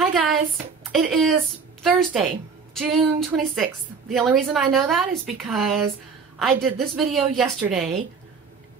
Hi guys, it is Thursday, June 26th. The only reason I know that is because I did this video yesterday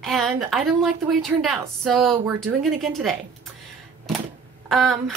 and I don't like the way it turned out, so we're doing it again today. The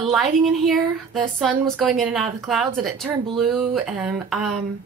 lighting in here, the sun was going in and out of the clouds and it turned blue, and I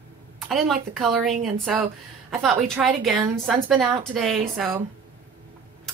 didn't like the coloring, and so I thought we'd try it again. Sun's been out today, so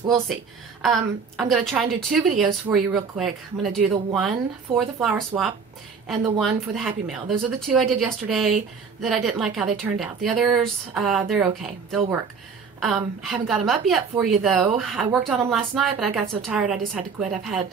we'll see. I'm going to try and do two videos for you real quick. I'm going to do the one for the flower swap and the one for the Happy Mail. Those are the two I did yesterday that I didn't like how they turned out. The others, they're okay. They'll work. I haven't got them up yet for you though. I worked on them last night, but I got so tired I just had to quit. I've had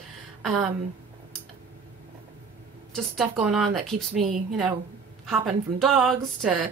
just stuff going on that keeps me, you know, hopping from dogs to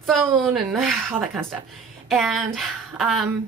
phone and all that kind of stuff. And I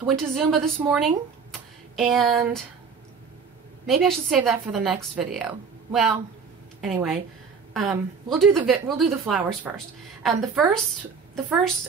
went to Zumba this morning, and maybe I should save that for the next video. Well, anyway, we'll do the flowers first. The first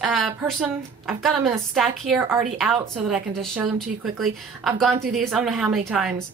person, I've got them in a stack here already out so that I can just show them to you quickly. I've gone through these I don't know how many times,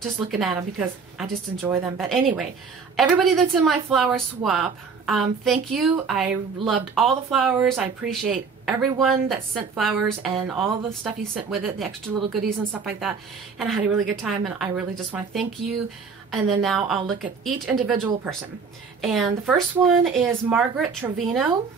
just looking at them because I just enjoy them. But anyway, everybody that's in my flower swap, thank you. I loved all the flowers. I appreciate everyone that sent flowers and all the stuff you sent with it, the extra little goodies and stuff like that. And I had a really good time, and I really just want to thank you. And then now I'll look at each individual person. And the first one is Margaret Trevino,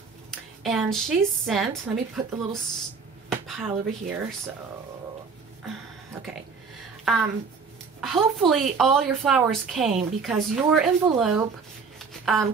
and she sent, let me put the little pile over here. So, okay. Hopefully all your flowers came, because your envelope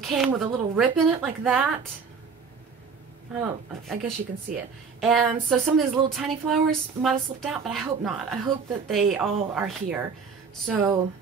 came with a little rip in it like that. Oh, I guess you can see it. And so some of these little tiny flowers might have slipped out, but I hope not. I hope that they all are here. So,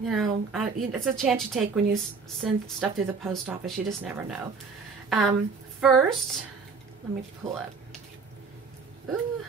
you know, it's a chance you take when you send stuff through the post office. You just never know. First, let me pull up. Ooh,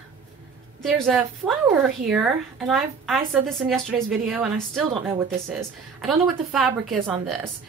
there's a flower here, and I said this in yesterday's video, and I still don't know what this is. I don't know what the fabric is on this.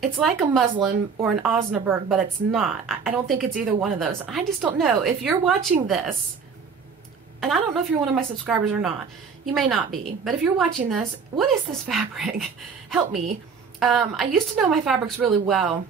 It's like a muslin or an Osnaburg, but it's not. I don't think it's either one of those. I just don't know. If you're watching this, and I don't know if you're one of my subscribers or not, you may not be, but if you're watching this, what is this fabric? Help me. I used to know my fabrics really well.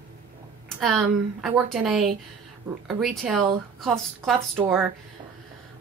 I worked in a retail cloth store.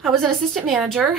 I was an assistant manager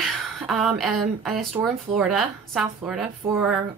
and at a store in Florida, South Florida, for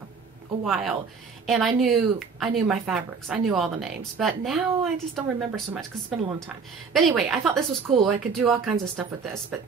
a while. And I knew my fabrics. I knew all the names. But now I just don't remember so much because it's been a long time. But anyway, I thought this was cool. I could do all kinds of stuff with this. But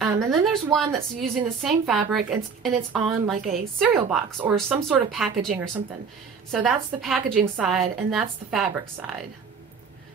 and then there's one that's using the same fabric, and it's on like a cereal box or some sort of packaging or something. So that's the packaging side, and that's the fabric side.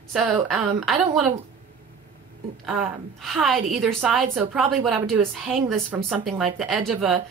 So I don't want to hide either side. So probably what I would do is hang this from something like the edge of a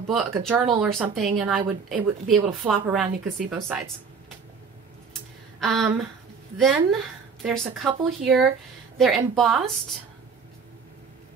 book, a journal or something, and it would be able to flop around. You could see both sides. Then there's a couple here. They're embossed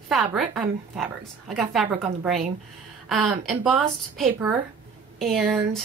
fabrics. I got fabric on the brain. Embossed paper, and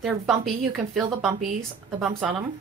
they're bumpy. You can feel the bumps on them.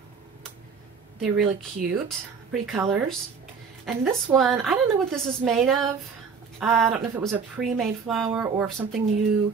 They're really cute, pretty colors. And this one, I don't know what this is made of. I don't know if it was a pre-made flower or if something you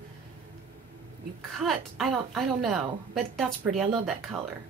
cut. I don't know, but that's pretty. I love that color.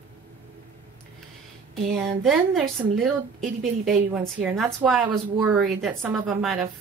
And then there's some little itty bitty baby ones here, and that's why I was worried that some of them might have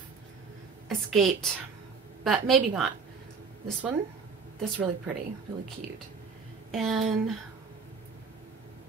escaped, but maybe not. This one, that's really pretty, really cute. And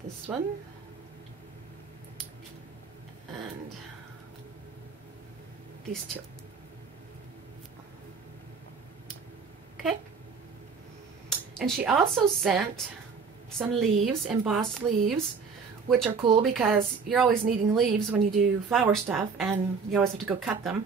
this one, and these two. Okay. And she also sent some leaves, embossed leaves, which are cool because you're always needing leaves when you do flower stuff, and you always have to go cut them.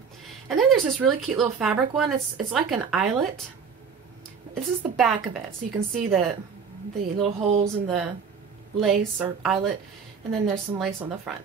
And then there's this really cute little fabric one. It's like an eyelet. This is the back of it, so you can see the little holes in the lace or eyelet, and then there's some lace on the front.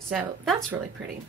So that's really pretty.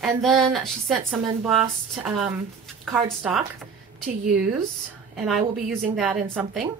And then she sent some embossed cardstock to use, and I will be using that in something.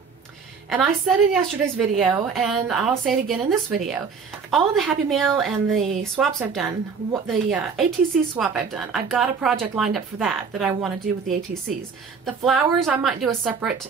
And I said in yesterday's video, and I'll say it again in this video, all the Happy Mail and the swaps I've done, the ATC swap I've done, I've got a project lined up for that I want to do with the ATCs. The flowers, I might do a separate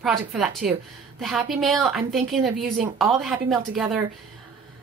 project for that too. The Happy Mail, I'm thinking of using all the Happy Mail together,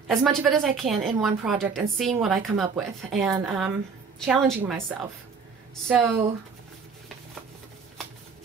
as much of it as I can, in one project and seeing what I come up with, and challenging myself. So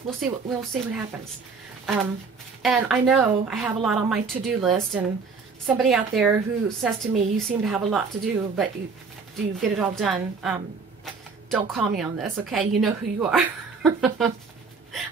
we'll see what happens. And I know I have a lot on my to-do list, and somebody out there who says to me, you seem to have a lot to do, but do you get it all done? Don't call me on this, okay? You know who you are.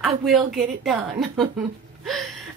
I will get it done.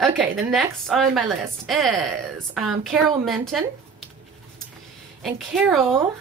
Okay, the next on my list is Carole Minton. And Carole,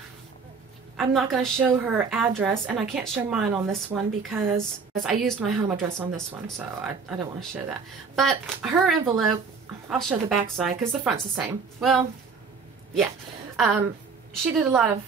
I'm not going to show her address, and I can't show mine on this one because I used my home address on this one, so I don't want to show that. But her envelope, I'll show the back side because the front's the same. Well, yeah. She did a lot of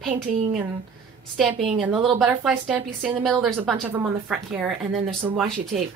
painting and stamping, and the little butterfly stamp you see in the middle, there's a bunch of them on the front here, and then there's some washi tape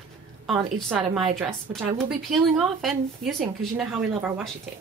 on each side of my address, which I will be peeling off and using because you know how we love our washi tape.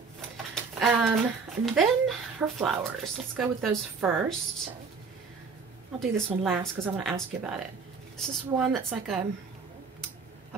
And then her flowers. Let's go with those first. I'll do this one last because I want to ask you about it. This is one that's like a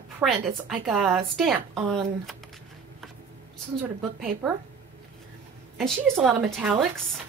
print. It's like a stamp on some sort of book paper. And she used a lot of metallics,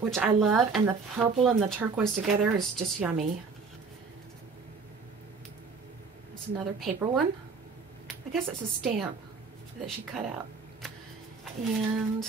which I love, and the purple and the turquoise together is just yummy. That's another paper one. I guess it's a stamp that she cut out. And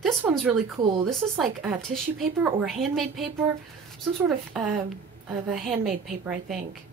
this one's really cool. This is like tissue paper or handmade paper, some sort of a handmade paper, I think.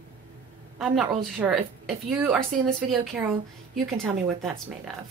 I'm not really sure. If you are seeing this video, Carole, you can tell me what that's made of.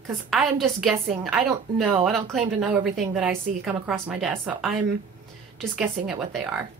Because I'm just guessing. I don't know. I don't claim to know everything that I see come across my desk, so I'm just guessing at what they are.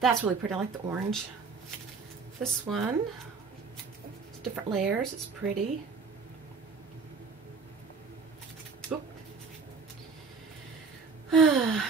That's really pretty. I like the orange. This one, it's different layers. It's pretty. Oop. I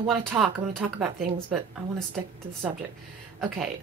want to talk. I want to talk about things, but I want to stick to the subject. Okay,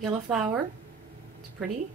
yellow flower. It's pretty.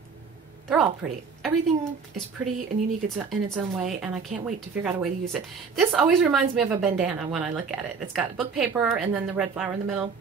They're all pretty. Everything is pretty and unique in its own way, and I can't wait to figure out a way to use it. This always reminds me of a bandana when I look at it. It's got book paper and then the red flower in the middle.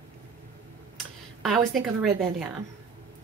I always think of a red bandana,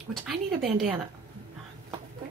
which I need a bandana.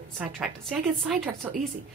Sidetracked. See, I get sidetracked so easy.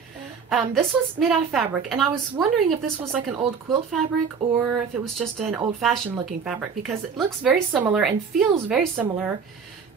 This was made out of fabric, and I was wondering if this was like an old quilt fabric or if it was just an old-fashioned looking fabric, because it looks very similar and feels very similar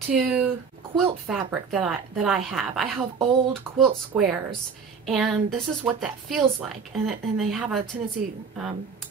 to quilt fabric that I have. I have old quilt squares, and this is what that feels like. And they have a tendency,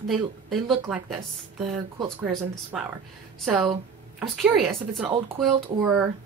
they look like this, the quilt squares in this flower. So I was curious if it's an old quilt or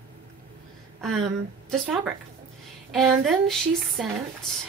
just fabric. And then she sent,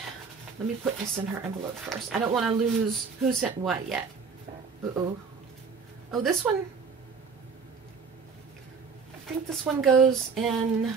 let me put this in her envelope first. I don't want to lose who sent what yet. Uh-oh. Oh, this one, I think this one goes in,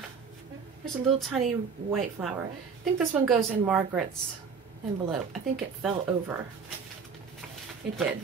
there's a little tiny white flower. I think this one goes in Margaret's envelope. I think it fell over. It did.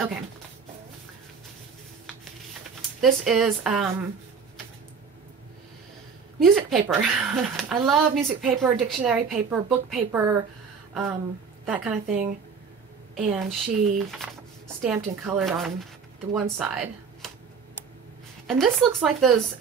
Okay. This is music paper. I love music paper, dictionary paper, book paper, that kind of thing. And she stamped and colored on the one side. And this looks like those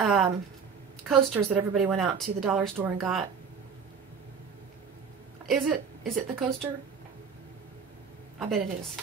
coasters that everybody went out to the dollar store and got. Is it the coaster? I bet it is.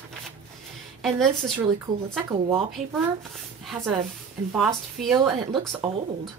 And this is really cool. It's like a wallpaper. It has a embossed feel, and it looks old.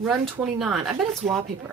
Run 29. I bet it's wallpaper.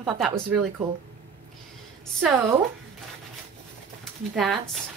I thought that was really cool. So, that's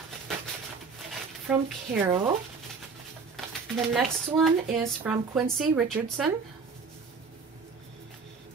from Carole. The next one is from Quincy Richardson.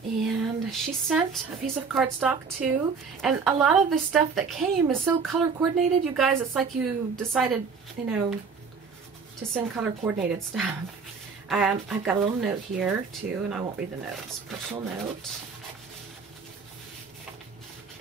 And she sent a piece of cardstock too. And a lot of the stuff that came is so color coordinated, you guys. It's like you decided, you know, to send color coordinated stuff. I've got a little note here too, and I won't read the notes. Personal note.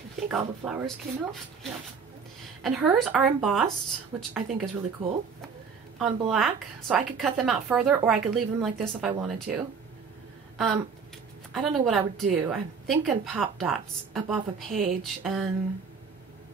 I think all the flowers came out. Yep. And hers are embossed, which I think is really cool. on black, so I could cut them out further, or I could leave them like this if I wanted to. I don't know what I would do. I'm thinking pop dots up off a page, and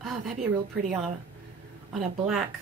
oh, that'd be real pretty on a black,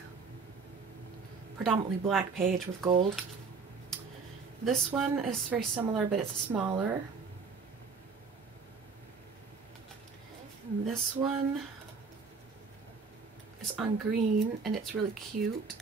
predominantly black page with gold. This one is very similar, but it's smaller. And this one is on green, and it's really cute.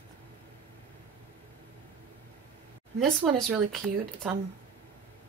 And this one is really cute. It's on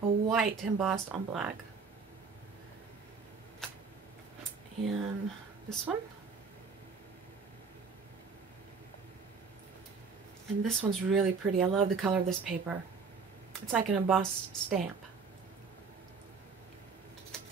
a white embossed on black. And this one. And this one's really pretty. I love the color of this paper. It's like an embossed stamp.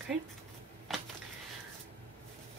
Okay.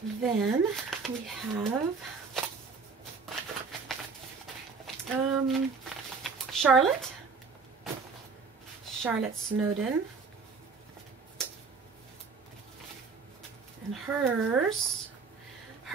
Then we have Charlotte Snowden. And her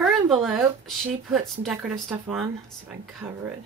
envelope, she put some decorative stuff on. Let's see if I can cover it.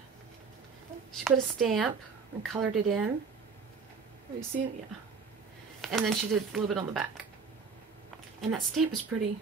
She put a stamp and colored it in. Have you seen it? Yeah. And then she did a little bit on the back. And that stamp is pretty.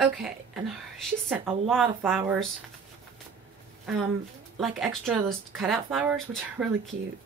Okay, and she sent a lot of flowers. Like extra cutout flowers, which are really cute.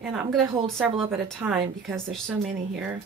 And I'm going to hold several up at a time because there's so many here.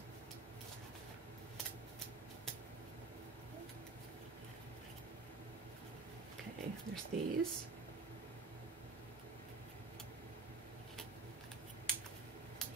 Okay, there's these.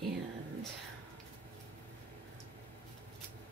And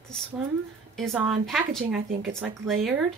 this one is on packaging, I think. It's like layered.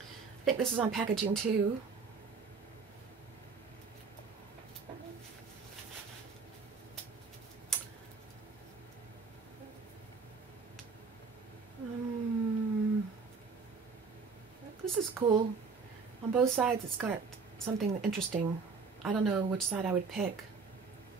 I think this is on packaging too. This is cool. On both sides it's got something interesting. I don't know which side I would pick.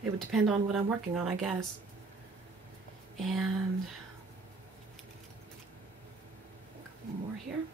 It would depend on what I'm working on, I guess. And a couple more here.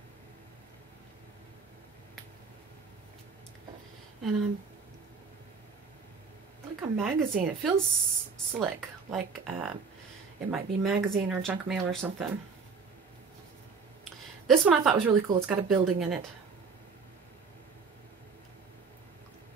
And like a magazine. It feels slick, like it might be magazine or junk mail or something. This one I thought was really cool. It's got a building in it.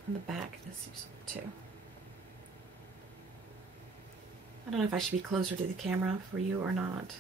On the back is useful too. I don't know if I should be closer to the camera for you or not.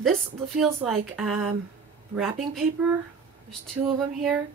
This feels like wrapping paper. There's two of them here.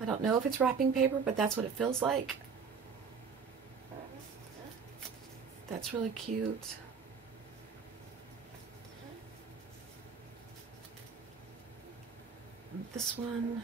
I don't know if it's wrapping paper, but that's what it feels like. That's really cute. And this one.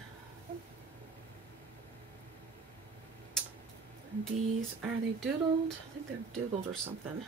And these, are they doodled? I think they're doodled or something.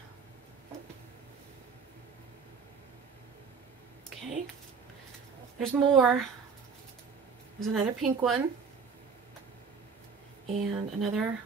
Okay. There's more. There's another pink one. And another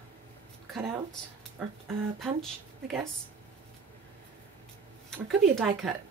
cutout, or punch, I guess. Or it could be a die cut.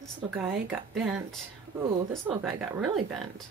This little guy got bent. Ooh, this little guy got really bent.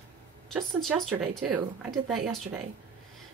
Just since yesterday, too. I did that yesterday.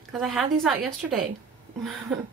Because I had these out yesterday. And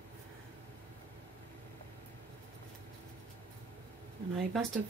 I must have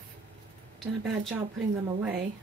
done a bad job putting them away.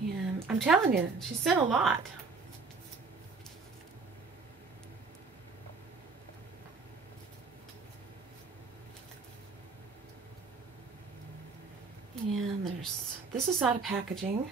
And I'm telling you, she sent a lot. And this is out of packaging.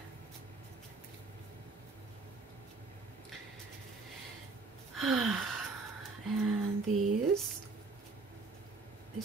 And these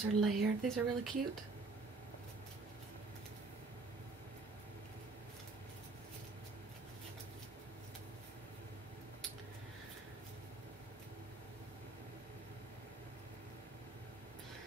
are layered. These are really cute.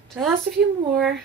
Just a few more.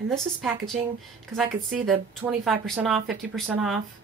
And this is packaging because I could see the 25% off, 50% off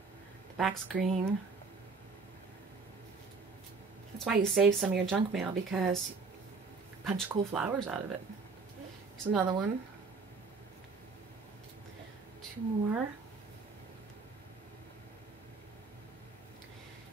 The back's green. That's why you save some of your junk mail, because you punch cool flowers out of it. Here's another one. Two more.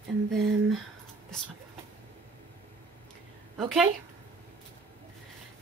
And then this one. Okay.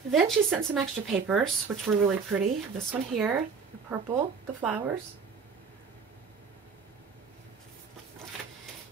Then she sent some extra papers, which were really pretty. This one here, the purple, the flowers.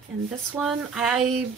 And this one, I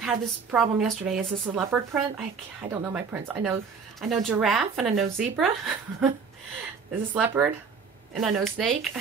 had this problem yesterday. Is this a leopard print? I don't know my prints. I know giraffe and I know zebra. Is this leopard? And I know snake.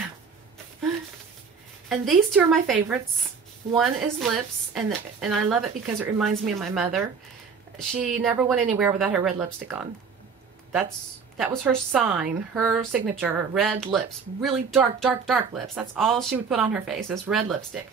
And these two are my favorites. One is lips, and I love it because it reminds me of my mother. She never went anywhere without her red lipstick on. That was her sign, her signature, red lips. Really dark, dark, dark lips. That's all she would put on her face, is red lipstick.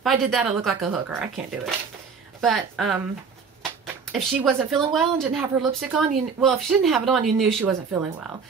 If I did that, I'd look like a hooker. I can't do it. But if she wasn't feeling well and didn't have her lipstick on, well, if she didn't have it on, you knew she wasn't feeling well.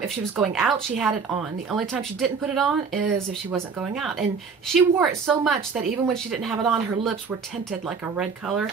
If she was going out, she had it on. The only time she didn't put it on is if she wasn't going out. And she wore it so much that even when she didn't have it on, her lips were tinted like a red color.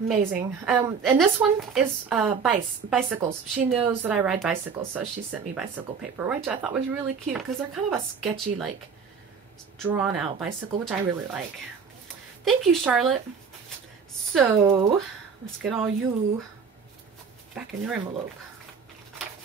Amazing. And this one is bicycles. She knows that I ride bicycles, so she sent me bicycle paper, which I thought was really cute because they're kind of a sketchy, like, drawn out bicycle, which I really like. Thank you, Charlotte. So let's get all you back in your envelope.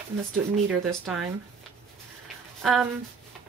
And let's do it neater this time. And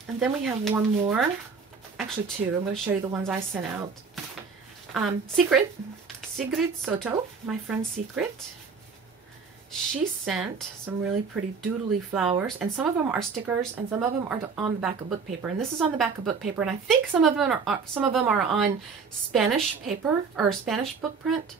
then we have one more. Actually two. I'm going to show you the ones I sent out. Sigrid Soto, my friend Secret. She sent some really pretty doodly flowers, and some of them are stickers, and some of them are on the back of book paper. And this is on the back of book paper, and I think some of them are on Spanish paper or Spanish book print.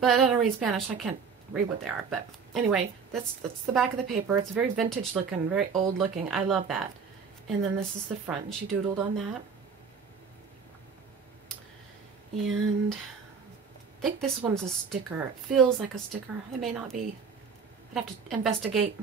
But I don't read Spanish, I can't read what they are. But anyway, that's the back of the paper. It's very vintage looking, very old looking. I love that. And then this is the front. She doodled on that. And I think this one's a sticker. It feels like a sticker. It may not be. I'd have to investigate.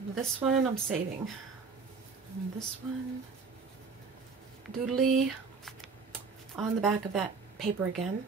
This one I'm saving. And this one, doodly on the back of that paper again.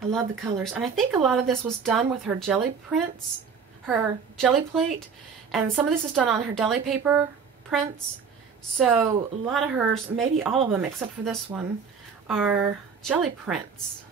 I love the colors. And I think a lot of this was done with her jelly prints, her jelly plate. And some of this is done on her deli paper prints. So a lot of hers, maybe all of them except for this one, are jelly prints.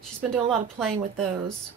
She's been doing a lot of playing with those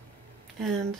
and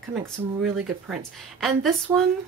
coming some really good prints. And this one,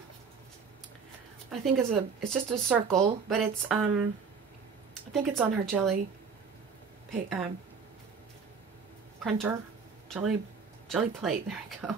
I think it's just a circle, but it's I think it's on her jelly printer, jelly plate. There we go.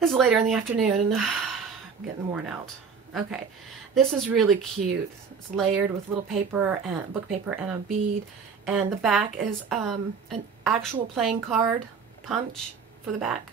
This is later in the afternoon, and I'm getting worn out. Okay, this is really cute. It's layered with little paper and book paper and a bead. And the back is an actual playing card punch for the back.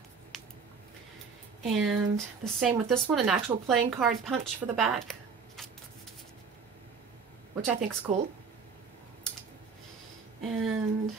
And the same with this one, an actual playing card punch for the back, which I think is cool. And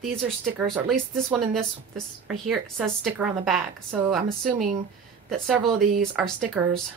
these are stickers, or at least this one and this right here, it says sticker on the back. So I'm assuming that several of these are stickers.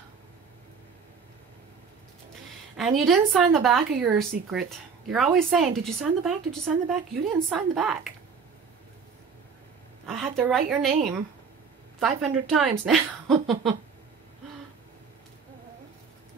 And you didn't sign the back of your secret. You're always saying, did you sign the back? Did you sign the back? You didn't sign the back. I had to write your name 500 times now.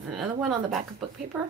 Another one on the back of book paper.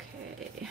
Okay.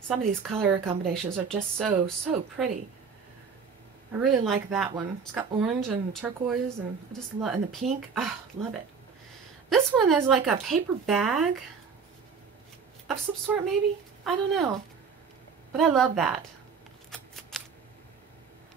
Some of these color combinations are just so pretty. I really like that one. It's got orange and turquoise, and I just love, and the pink. Oh, love it. This one is like a paper bag of some sort, maybe. I don't know, but I love that.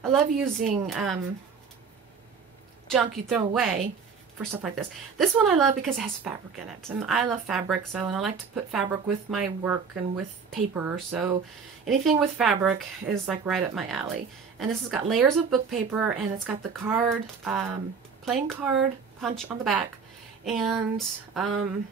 I love using junk you throw away for stuff like this. This one I love because it has fabric in it, and I love fabric, so, and I like to put fabric with my work and with paper, so anything with fabric is like right up my alley. And this has got layers of book paper, and it's got the card, playing card punch on the back, And I'll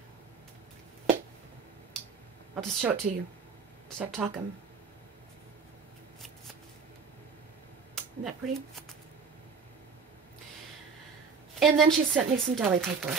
just show it to you. Start talking. Isn't that pretty? And then she sent me some deli paper,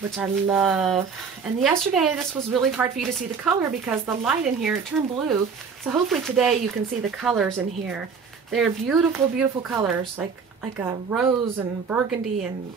which I love. And yesterday, this was really hard for you to see the color because the light in here, it turned blue. So hopefully today you can see the colors in here. They're beautiful, beautiful colors, like a rose and burgundy and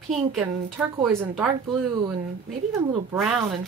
pink and turquoise and dark blue and maybe even a little brown, and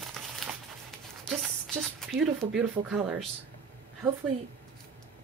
just beautiful, beautiful colors. Hopefully,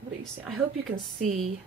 what do you see? I hope you can see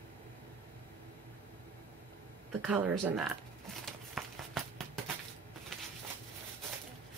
the colors in that.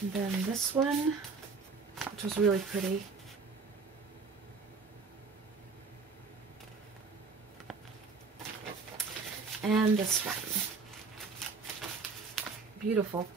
And then this one, which was really pretty. And this one. Beautiful.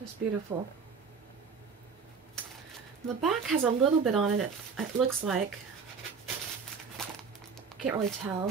Just beautiful. The back has a little bit on it, it looks like. Can't really tell.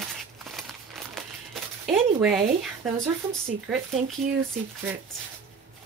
Anyway, those are from Secret. Thank you, Secret.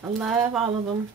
I love all of them.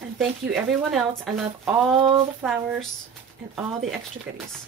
And thank you, everyone else. I love all the flowers and all the extra goodies.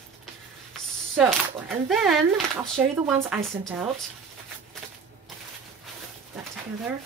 So, and then I'll show you the ones I sent out. That together.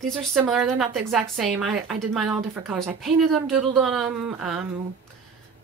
These are similar. They're not the exact same. I did mine all different colors. I painted them, doodled on them,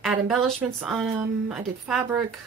add embellishments on them. I did fabric.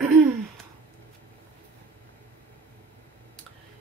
In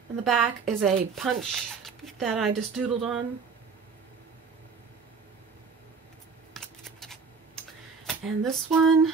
the back is a punch that I just doodled on. And this one,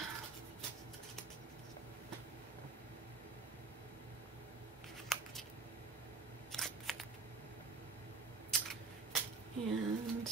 and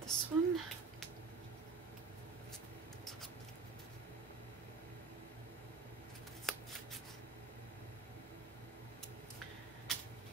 this one,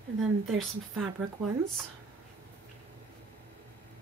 and then there's some fabric ones.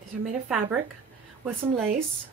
These are made of fabric with some lace.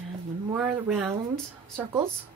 And one more round circles.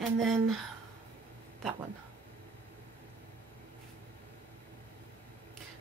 And then that one.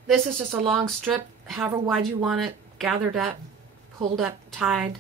This is just a long strip, however wide you want it, gathered up, pulled up, tied,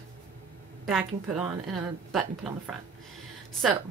backing put on, and a button put on the front. So,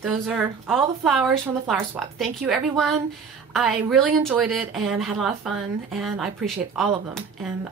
those are all the flowers from the flower swap. Thank you, everyone. I really enjoyed it and had a lot of fun, and I appreciate all of them. And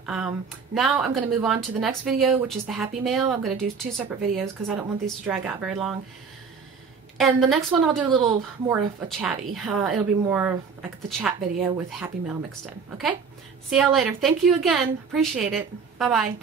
now I'm going to move on to the next video, which is the Happy Mail. I'm going to do 2 separate videos because I don't want these to drag out very long. And the next one I'll do a little more of a chatty. It'll be more like the chat video with Happy Mail mixed in. Okay? See y'all later. Thank you again. Appreciate it. Bye-bye.